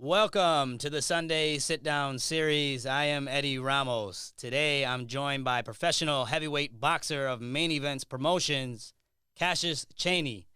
Welcome to the Sunday Sit Down Series. I am Eddie Ramos. Today I'm joined by professional heavyweight boxer of Main Events Promotions, Cassius Chaney.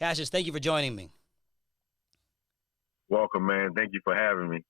Cassius, thank you for joining me. Welcome, man. Thank you for having me.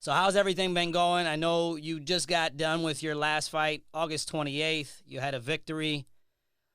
So how's everything been going? I know you just got done with your last fight, August 28th. You had a victory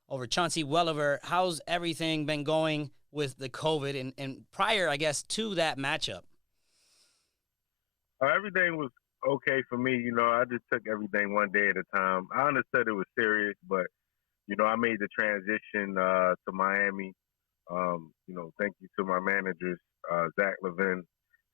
over Chauncey Welliver. How's everything been going with the COVID and prior, I guess, to that matchup? Everything was okay for me. I just took everything one day at a time. I understood it was serious, but, I made the transition to Miami. Thank you to my managers, Zach Levin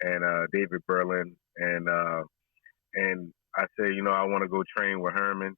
and David Berlin. And I said, I want to go train with Herman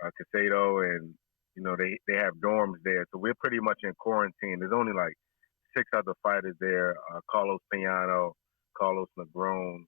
Casado, and, they have dorms there. So we're pretty much in quarantine. There's only like six other fighters there, Carlos Piano, Carlos Negron,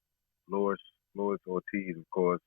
Luis Luis Ortiz, of course,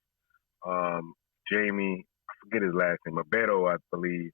Jamie, I forget his last name, Abeto, I believe,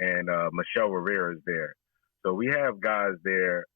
and Michelle Rivera is there. So we have guys there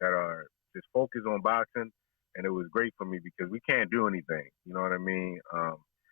that are just focused on boxing, and it was great for me because we can't do anything. You know what I mean?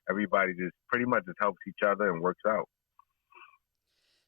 Everybody just pretty much just helps each other and works out.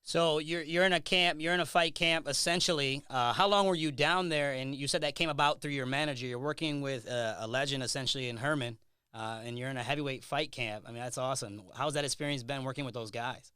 So you're in a camp, you're in a fight camp, essentially. How long were you down there? And you said that came about through your manager. You're working with a legend, essentially, in Herman, and you're in a heavyweight fight camp. I mean, that's awesome. How's that experience been working with those guys?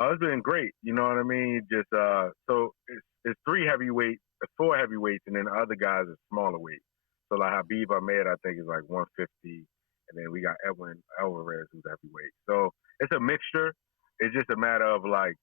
Oh, it's been great. You know what I mean? Just so it's three heavyweights, four heavyweights, and then the other guys are smaller weight. So like Habib Ahmed, I think is like 150, and then we got Edwin Alvarez who's heavyweight. So it's a mixture. It's just a matter of like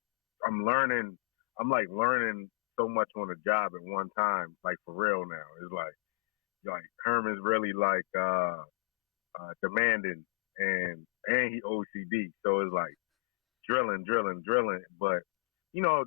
I'm learning. I'm like learning so much on the job at one time, like for real now. It's like Herman's really like demanding and he OCD. So it's like drilling, drilling, drilling. But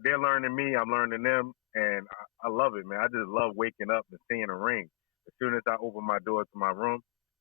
they're learning me, I'm learning them, and I love it, man. I just love waking up and seeing a ring. As soon as I open my door to my room,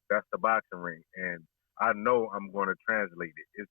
that's the boxing ring, and I know I'm going to translate it.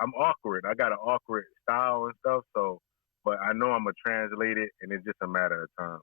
I'm awkward. I got an awkward style and stuff, so but I know I'm gonna translate it, and it's just a matter of time.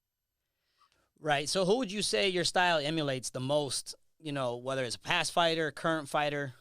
Right. So who would you say your style emulates the most? Whether it's a past fighter, current fighter.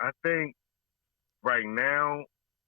I think right now,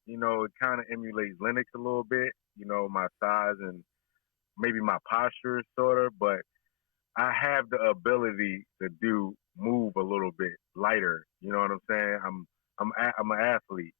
it kind of emulates Linux a little bit. My size and maybe my posture, sort of, but I have the ability to move a little bit lighter. You know what I'm saying? I'm an athlete.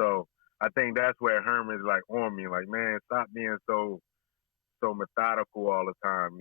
So I think that's where Herman's like on me, like, man, stop being so methodical all the time.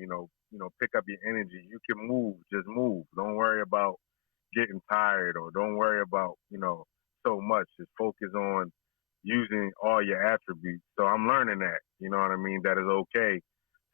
Pick up your energy. You can move, just move. Don't worry about getting tired, or don't worry about so much. Just focus on using all your attributes. So I'm learning that. You know what I mean? That is okay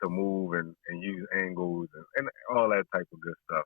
to move and use angles and all that type of good stuff.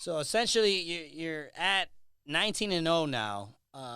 So essentially, you're at 19-0 now.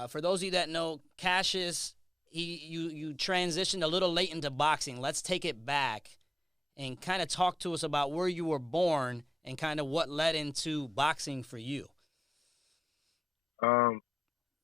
For those of you that know, Cassius, you transitioned a little late into boxing. Let's take it back and kind of talk to us about where you were born and kind of what led into boxing for you. Um,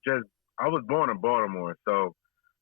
just I was born in Baltimore, so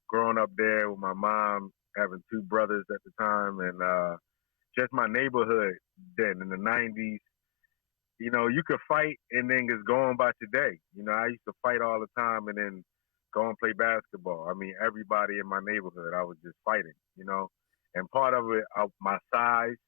growing up there with my mom, having two brothers at the time, and just my neighborhood then in the '90s. You could fight and then just go on about your day. I used to fight all the time and then go and play basketball. I mean, everybody in my neighborhood, I was just fighting. And part of it, my size,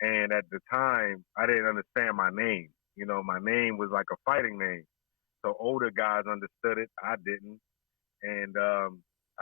and at the time, I didn't understand my name. My name was like a fighting name. So older guys understood it. I didn't. And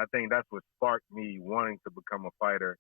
I think that's what sparked me wanting to become a fighter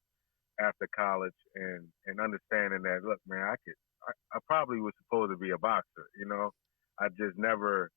after college, and understanding that, look, man, I probably was supposed to be a boxer. I just never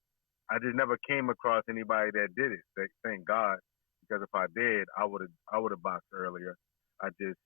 came across anybody that did it. Thank God, because if I did, I would have boxed earlier. I just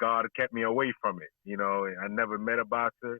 God kept me away from it. And I never met a boxer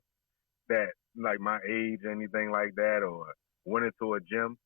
that like my age or anything like that, or went into a gym.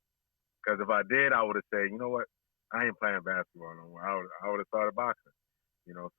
Because if I did, I would have said, you know what, I ain't playing basketball no more. I would have started boxing.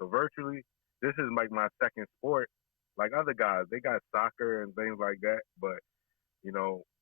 So virtually, this is like my second sport. Like other guys, they got soccer and things like that, but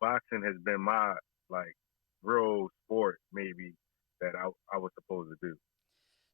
boxing has been my like real sport maybe that I was supposed to do.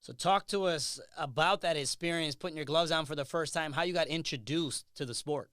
So talk to us about that experience, putting your gloves on for the first time, how you got introduced to the sport.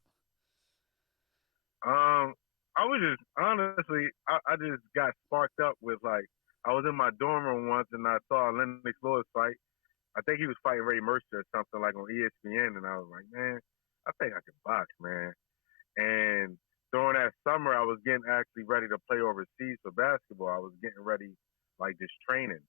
I was just honestly, I just got sparked up with like I was in my dorm room once and I saw Lennox Lewis fight. I think he was fighting Ray Mercer or something like on ESPN, and I was like, man, I think I can box, man. And during that summer, I was getting actually ready to play overseas for basketball. I was getting ready, like just training,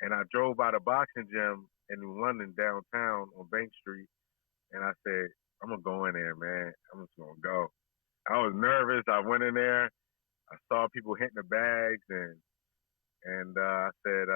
and I drove by the boxing gym in New London downtown on Bank Street, and I said, I'm gonna go in there, man. I'm just gonna go. I was nervous. I went in there. I saw people hitting the bags, and I said,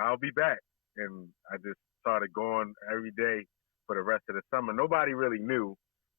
I'll be back. And I just started going every day for the rest of the summer. Nobody really knew.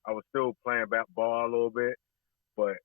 I was still playing ball a little bit, but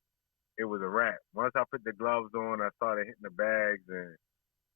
it was a wrap. Once I put the gloves on, I started hitting the bags and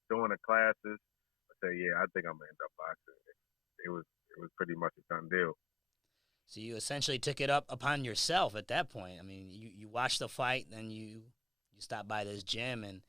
doing the classes. I said, yeah, I think I'm gonna end up boxing. It was pretty much a done deal. So you essentially took it up upon yourself at that point. I mean, you watched the fight, then you stopped by this gym, and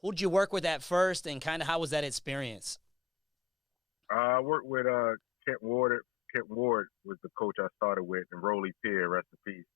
who'd you work with at first, and kind of how was that experience? I worked with Kent Ward. Kent Ward was the coach I started with, and Rolly Pierre, rest in peace.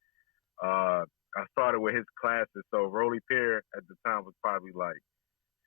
I started with his classes. So Rolly Pierre at the time was probably like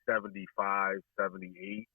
75, 78,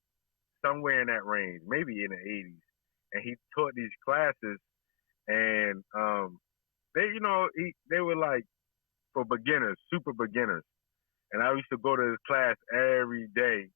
somewhere in that range, maybe in the 80s. And he taught these classes, and they were like for beginners, super beginners. And I used to go to his class every day.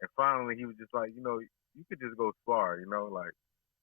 And finally, he was just like, you could just go spar, like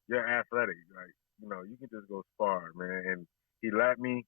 you're athletic, like you can just go spar, man. And he let me,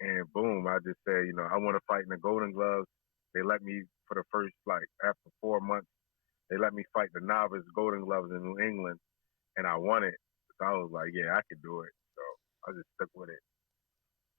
and boom, I just said, I want to fight in the Golden Gloves. They let me for the first like after 4 months, they let me fight the novice Golden Gloves in New England, and I won it. So I was like, yeah, I could do it. So I just stuck with it.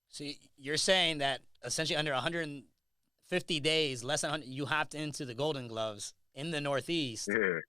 So you're saying that essentially under 150 days, less than 100, you hopped into the Golden Gloves in the Northeast. Yeah,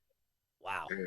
Wow. yeah.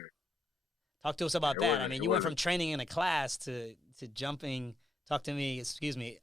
Talk to us about It that. I wasn't. mean, It you went wasn't. from training in a class to jumping. Talk to me,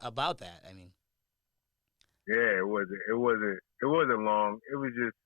about that. I mean, Yeah, it wasn't. It wasn't. It wasn't long. It was just.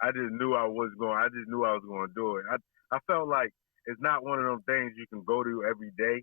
I just knew I was going. I just knew I was going to do it. I felt like it's not one of them things you can go to every day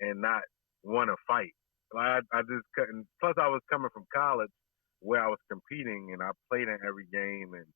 and not want to fight. Like I just couldn't. Plus, I was coming from college where I was competing and I played in every game and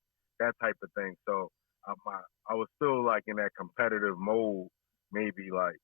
that type of thing. So I was still like in that competitive mode. Maybe like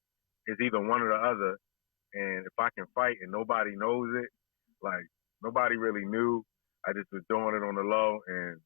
it's either one or the other. And if I can fight and nobody knows it, like nobody really knew, I just was doing it on the low, and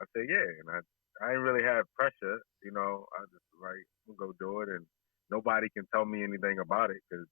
I said, yeah, and I didn't really have pressure, I just like, I'm gonna go do it, and nobody can tell me anything about it because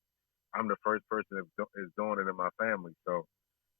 I'm the first person that is doing it in my family, so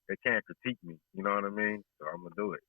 they can't critique me. You know what I mean? So I'm gonna do it.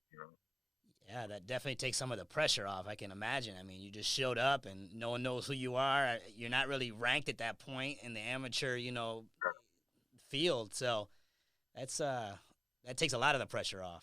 yeah, that definitely takes some of the pressure off. I can imagine. I mean, you just showed up and no one knows who you are. You're not really ranked at that point in the amateur, field. So that's that takes a lot of the pressure off.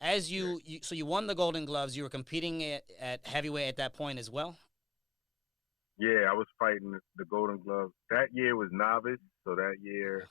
As so you won the Golden Gloves. You were competing at heavyweight at that point as well. Yeah, I was fighting the Golden Glove. That year was novice, so that year,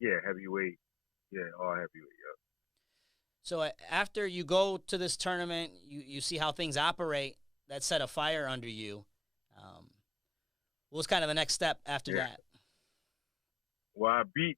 yeah, heavyweight. Yeah, all heavyweight. Yeah. So after you go to this tournament, you see how things operate. That set a fire under you. What was kind of the next step after that? Well, I beat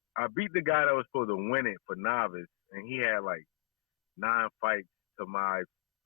the guy that was supposed to win it for novice, and he had like 9 fights to my.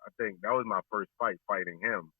I think that was my first fight fighting him.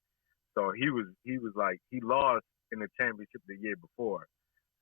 So he was like he lost in the championship the year before.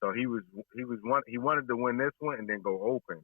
So he wanted to win this one and then go open.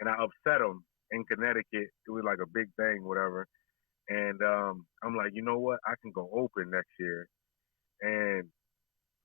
And I upset him in Connecticut. It was like a big thing, whatever. And I'm like, you know what? I can go open next year. And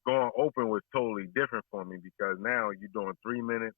going open was totally different for me because now you're doing 3 minutes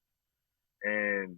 and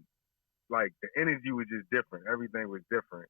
like the energy was just different. Everything was different.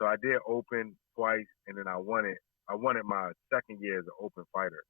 So I did open twice and then I won it. I won it my second year as an open fighter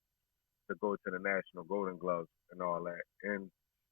to go to the National Golden Gloves and all that. And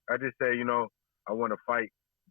I just say, I want to fight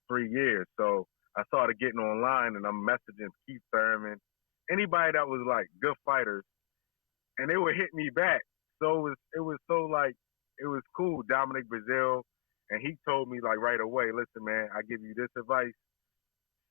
3 years. So I started getting online and I'm messaging Keith Thurman, anybody that was like good fighters, and they would hit me back. So it was so like it was cool. Dominic Brazil, and he told me like right away, listen, man, I give you this advice: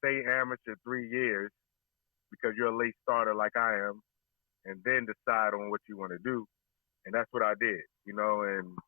stay amateur 3 years because you're a late starter like I am, and then decide on what you want to do. And that's what I did, and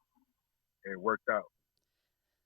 it worked out.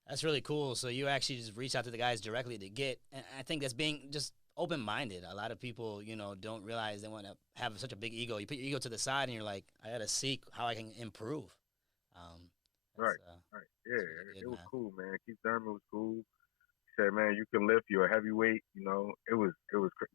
That's really cool. So you actually just reach out to the guys directly to get, and I think that's being just open-minded. A lot of people, don't realize they want to have such a big ego. You put your ego to the side, and you're like, I got to seek how I can improve. Right, right. Yeah, really good, it was man. cool, man. Keith Thurman was cool. He said, man, you can lift. You're a heavyweight.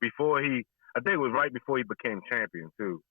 Before I think it was right before he became champion too.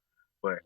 But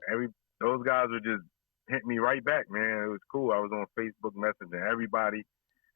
those guys would just hit me right back, man. It was cool. I was on Facebook messaging everybody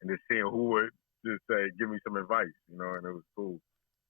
and just seeing who would just say, give me some advice, and it was cool.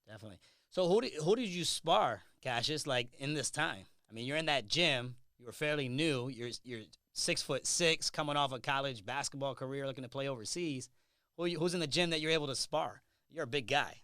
Definitely. So who did you spar, Cassius, like in this time? I mean, you're in that gym. You were fairly new. You're 6'6", coming off a college basketball career, looking to play overseas. Who's in the gym that you're able to spar? You're a big guy.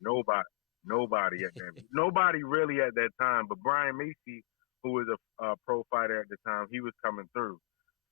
Nobody at that. Nobody really at that time. But Brian Macy, who was a pro fighter at the time, he was coming through.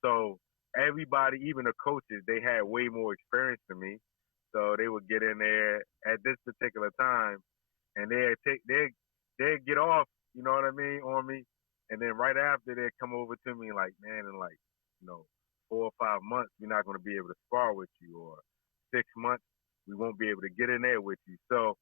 So everybody, even the coaches, they had way more experience than me. So they would get in there at this particular time, and they'd get off, you know what I mean, on me. And then right after, they'd come over to me like, man, in 4 or 5 months, we're not going to be able to spar with you, or 6 months, we won't be able to get in there with you. So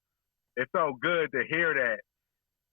it felt good to hear that,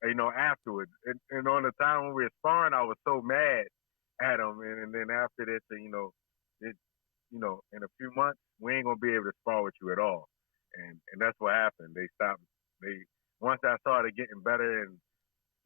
afterwards. And on the time when we were sparring, I was so mad at them. And then after this, in a few months, we ain't gonna be able to spar with you at all. And that's what happened. They stopped. Once I started getting better, and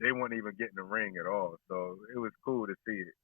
they wouldn't even get in the ring at all. So it was cool to see it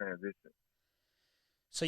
transition. So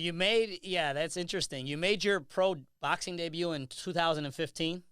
that's interesting. You made your pro boxing debut in 2015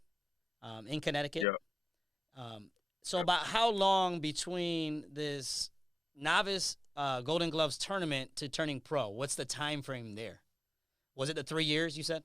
in Connecticut. Yep. So about how long between this novice Golden Gloves tournament to turning pro? What's the time frame there? Was it the 3 years you said?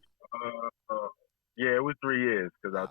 Yeah, it was 3 years because I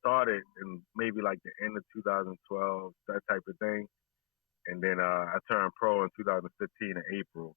started in maybe like the end of 2012, that type of thing. And then I turned pro in 2015 in April.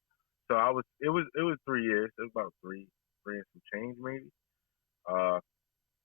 So it was 3 years. It was about three and some change maybe.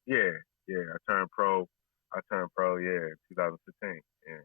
Yeah. I turned pro, in 2015. Yeah.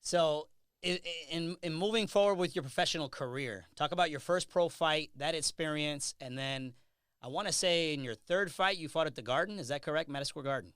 So in moving forward with your professional career, talk about your first pro fight, that experience, and then I want to say in your third fight you fought at the Garden. Is that correct? Madison Square Garden.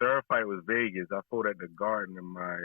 Third fight was Vegas. I fought at the Garden in my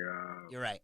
You're right.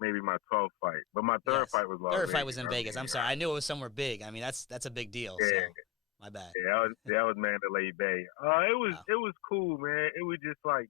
Maybe my 12th fight, but my third fight was Las Third Vegas. fight was in Vegas. I'm sorry, I knew it was somewhere big. I mean, that's a big deal. Yeah. So my bad. Yeah, that was Mandalay Bay. It was cool, man. It was just like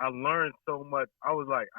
I learned so much. I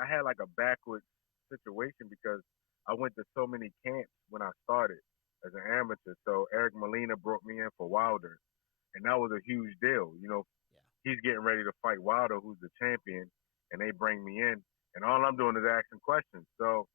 had like a backwards situation because I went to so many camps when I started as an amateur. So Eric Molina brought me in for Wilder, and that was a huge deal. He's getting ready to fight Wilder, who's the champion, and they bring me in, and all I'm doing is asking questions. So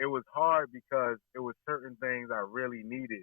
it was hard because it was certain things I really needed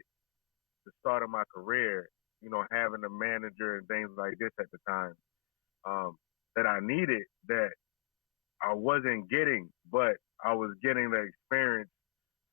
to start of my career, having a manager and things like this at the time, that I needed that I wasn't getting, but I was getting the experience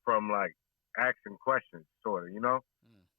from like asking questions, sort of,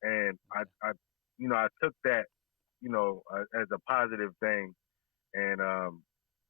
And I took that, as a positive thing, and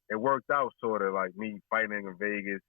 it worked out sort of like me fighting in Vegas.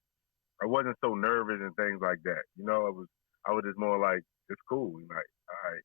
I wasn't so nervous and things like that, I was just more like, it's cool, like, all right,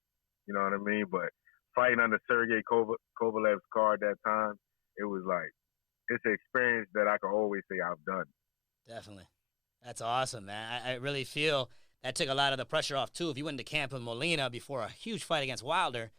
you know what I mean? But fighting under Sergey Kovalev's card that time, it was like, it's an experience that I can always say I've done. Definitely. That's awesome, man. I really feel that took a lot of the pressure off, too. If you went into camp with Molina before a huge fight against Wilder,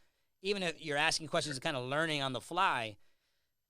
even if you're asking questions and kind of learning on the fly,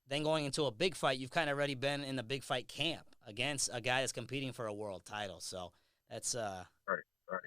then going into a big fight, you've kind of already been in the big fight camp against a guy that's competing for a world title. So that's right.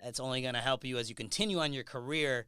That's only going to help you as you continue on your career.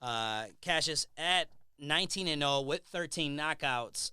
Cassius, at 19-0 with 13 knockouts,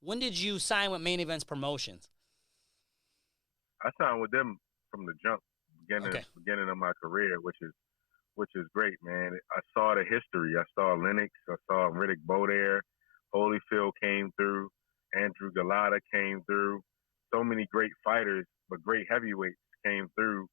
when did you sign with Main Events Promotions? I signed with them from the jump, beginning of my career, which is great, man. I saw the history. I saw Lennox. I saw Riddick Bodair. Holyfield came through. Andrew Galata came through. So many great fighters, but great heavyweights came through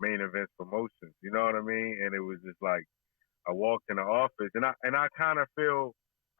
Main Events Promotions. You know what I mean? And it was just like I walked in the office, and I kind of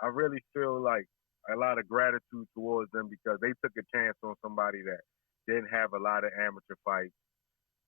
I really feel like a lot of gratitude towards them because they took a chance on somebody that didn't have a lot of amateur fights,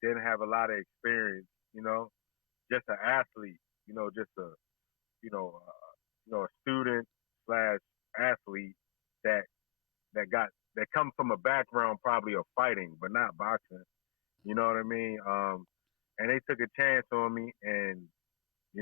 didn't have a lot of experience, just an athlete, just a, a student slash athlete that that comes from a background probably of fighting, but not boxing. You know what I mean? And they took a chance on me, and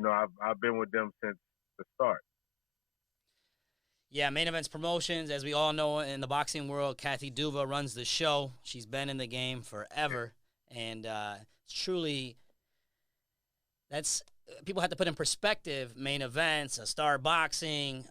I've been with them since the start. Yeah, Main Events Promotions, as we all know in the boxing world, Kathy Duva runs the show. She's been in the game forever, and truly, that's people have to put in perspective. Main Events, Star Boxing,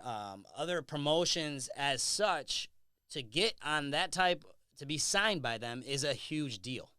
other promotions as such, to get on that type, to be signed by them is a huge deal.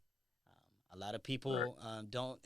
A lot of people don't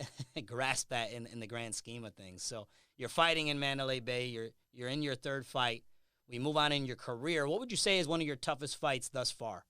grasp that in the grand scheme of things. So you're fighting in Mandalay Bay. You're in your third fight. We move on in your career. What would you say is one of your toughest fights thus far?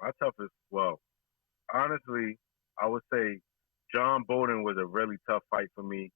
My toughest, well, honestly, I would say John Bolden was a really tough fight for me.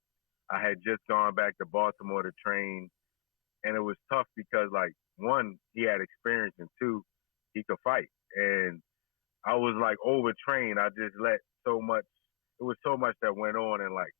I had just gone back to Baltimore to train, and it was tough because, like, one, he had experience, and two, he could fight. And I was like overtrained. I just let so much. It was so much that went on in like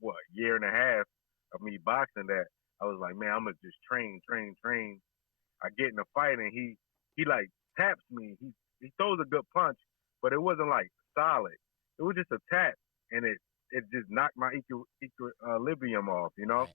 what year and a half of me boxing that I was like, man, I'm gonna just train, train, train. I get in a fight and he like taps me. He throws a good punch, but it wasn't like solid. It was just a tap, and it just knocked my equilibrium off, Right.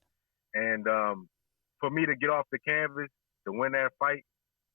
And for me to get off the canvas to win that fight,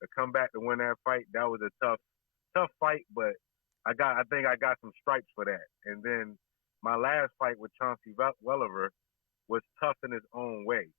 to come back to win that fight, that was a tough fight, but I think I got some stripes for that. And then my last fight with Chauncey Welliver was tough in its own way.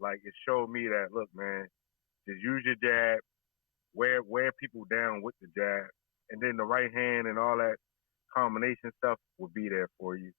Like it showed me that look, man, just use your jab, wear people down with the jab, and then the right hand and all that combination stuff will be there for you.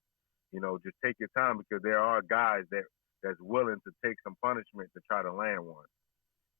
Just take your time because there are guys that's willing to take some punishment to try to land one.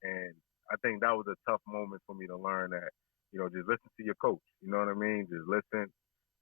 And I think that was a tough moment for me to learn that, just listen to your coach. You know what I mean? Just listen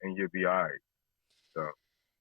and you'll be all right. So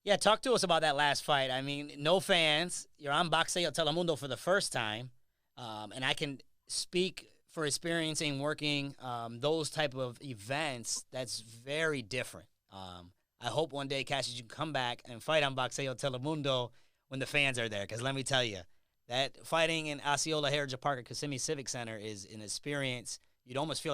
Yeah, talk to us about that last fight. I mean, no fans. You're on Boxeo Telemundo for the first time, and I can speak for experiencing working those type of events. That's very different. I hope one day, Cassius, you can come back and fight on Boxeo Telemundo when the fans are there. Because let me tell you, that fighting in Osceola Heritage Park at Kissimmee Civic Center is an experience. You'd almost feel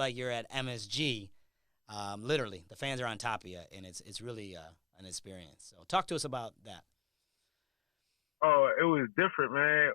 like you're at MSG. Literally, the fans are on top of you, and it's really an experience. So talk to us about that. oh, it was different, man.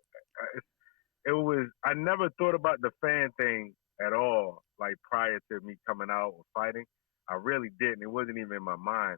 It was. I never thought about the fan thing at all. Like prior to me coming out or fighting, I really didn't. It wasn't even in my mind.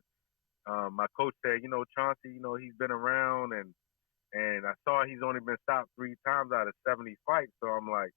My coach said, Chauncey, he's been around and I saw he's only been stopped 3 times out of 70 fights. So I'm like,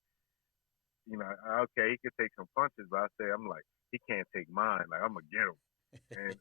okay, he could take some punches, but I'm like, he can't take mine. Like I'm gonna get him.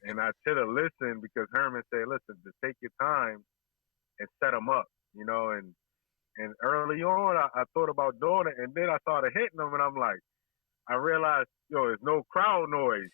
And I should have listened because Herman said, listen, just take your time and set him up, and early on I thought about doing it, and then I started hitting him, and I'm like, I realized, there's no crowd noise,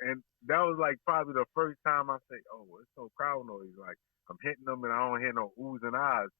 and that was like probably the first time I say, oh, it's no crowd noise. Like I'm hitting them, and I don't hear no oohs and ahs,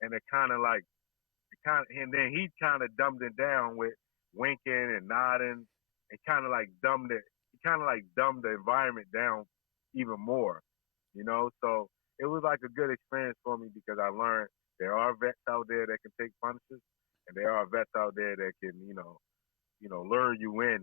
and and then he kind of dumbed it down with winking and nodding, and kind of like dumbed it. He kind of like dumbed the environment down even more, So it was like a good experience for me because I learned there are vets out there that can take punches, and there are vets out there that can, lure you in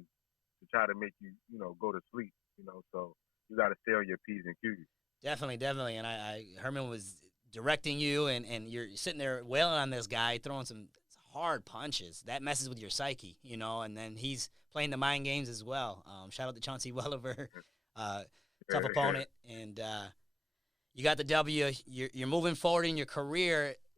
to try to make you, go to sleep, So you got to stay on your P's and Q's. Definitely, definitely. And Herman was directing you, and you're sitting there wailing on this guy, throwing some hard punches. That messes with your psyche, and then he's playing the mind games as well. Shout out to Chauncey Welliver, tough opponent, and you got the W. You're moving forward in your career,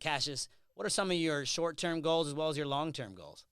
Cassius. What are some of your short-term goals as well as your long-term goals?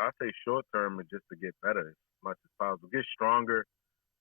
I say short term is just to get better as much as possible, get stronger,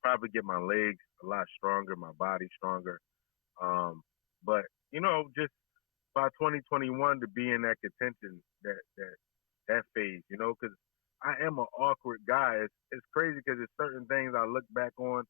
probably get my legs a lot stronger, my body stronger. But just by 2021 to be in that contention, that phase, because I am an awkward guy. It's crazy because there's certain things I look back on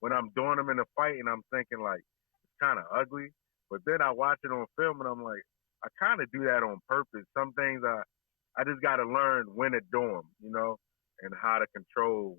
when I'm doing them in a fight, and I'm thinking like it's kind of ugly. But then I watch it on film, and I'm like, I kind of do that on purpose. Some things I just got to learn when to do them, and and how to control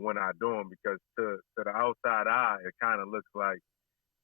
when I do them, because to the outside eye, it kind of looks like,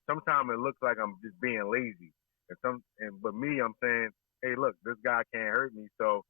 sometimes it looks like I'm just being lazy. But me, I'm saying, hey, look, this guy can't hurt me, so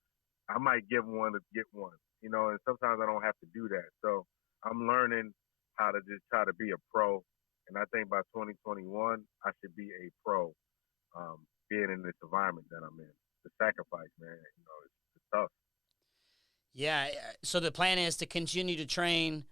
I might give one to get one, and sometimes I don't have to do that. So I'm learning how to just try to be a pro. And I think by 2021, I should be a pro, being in this environment that I'm in. The sacrifice, man, it's tough. Yeah. So the plan is to continue to train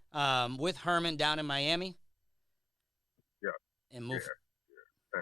with Herman down in Miami Yeah, and move. yeah.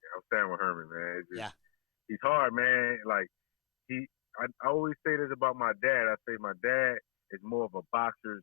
Yeah, I'm staying with Herman, man. Yeah. He's hard, man. Like, I always say this about my dad. I say my dad is more of a boxer's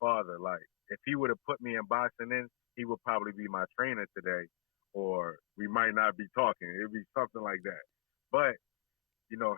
father. Like, if he would have put me in boxing, then he would probably be my trainer today, or we might not be talking. It'd be something like that. But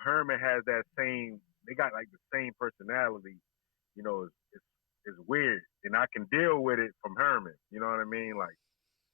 Herman has that same. They got like the same personality. It's weird, and I can deal with it from Herman. You know what I mean? Like,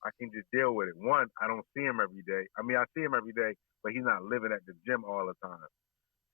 I can just deal with it. One, I don't see him every day. I mean, I see him every day, but he's not living at the gym all the time.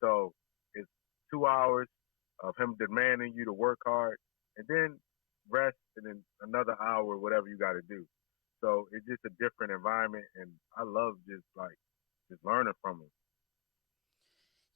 So it's 2 hours of him demanding you to work hard, and then rest, and then another hour, whatever you got to do. So it's just a different environment, and I love just learning from him.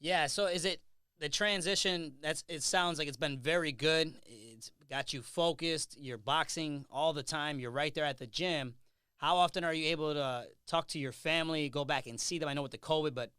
Yeah. So is it the transition? It sounds like it's been very good. It's got you focused. You're boxing all the time. You're right there at the gym. How often are you able to talk to your family, go back and see them? I know with the COVID, but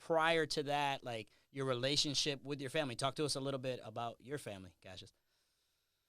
prior to that, like your relationship with your family, talk to us a little bit about your family, Cassius.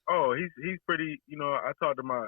Oh, he's pretty. I talk to my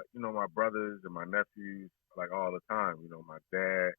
brothers and my nephews like all the time. My dad,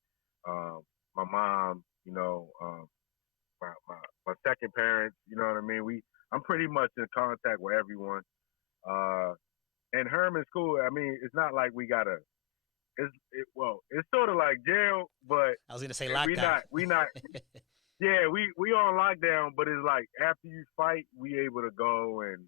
my mom. My second parents. You know what I mean? I'm pretty much in contact with everyone. And Herman's cool. I mean, it's not like we gotta. It's sort of like jail, but I was gonna say lockdown. We not. Yeah, we on lockdown, but it's like after you fight, we able to go and.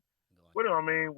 What do I mean?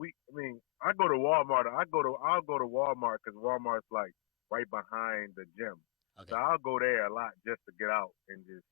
I go to Walmart. I'll go to Walmart because Walmart's like right behind the gym. Okay. So I'll go there a lot just to get out and just,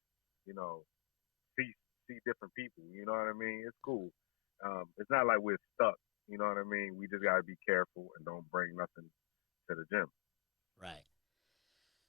see different people. You know what I mean? It's cool. It's not like we're stuck. You know what I mean? We just gotta be careful and don't bring nothing to the gym. Right.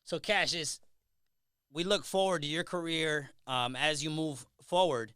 So Cassius, we look forward to your career as you move forward.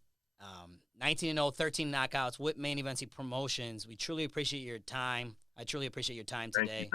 19-0, 13 knockouts with Main Eventing Promotions. We truly appreciate your time. I truly appreciate your time today.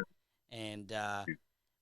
And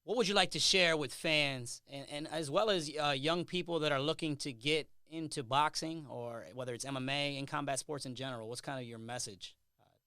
what would you like to share with fans and as well as young people that are looking to get into boxing, or whether it's MMA and combat sports in general? What's kind of your message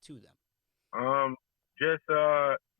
to them? Just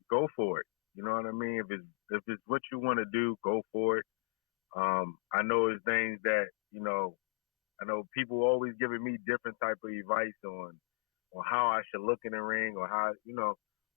go for it. You know what I mean? If it's what you want to do, go for it. I know it's things that, I know people always giving me different type of advice on how I should look in the ring, or how,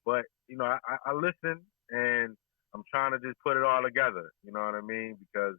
but, I listen, and I'm trying to just put it all together. You know what I mean? Because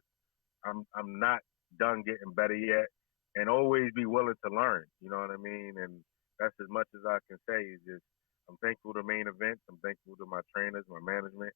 I'm not done getting better yet, and always be willing to learn. You know what I mean? And that's as much as I can say. Is just I'm thankful to Main Events. I'm thankful to my trainers, my management,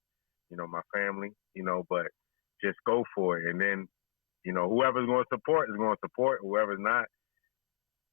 my family. But just go for it, and then. Whoever's going to support is going to support. Whoever's not,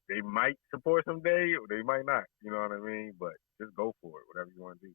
they might support someday, or they might not. You know what I mean? But just go for it, whatever you want to do.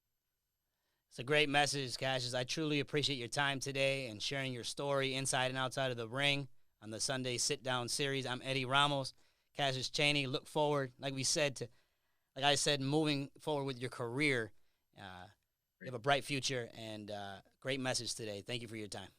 It's a great message, Cassius. I truly appreciate your time today and sharing your story inside and outside of the ring on the Sunday Sit Down Series. I'm Eddie Ramos. Cassius Chaney, look forward, like I said, moving forward with your career. You have a bright future, and great message today. Thank you for your time.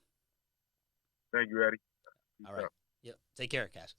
Thank you, Eddie. All right. Yep. Take care, Cassius.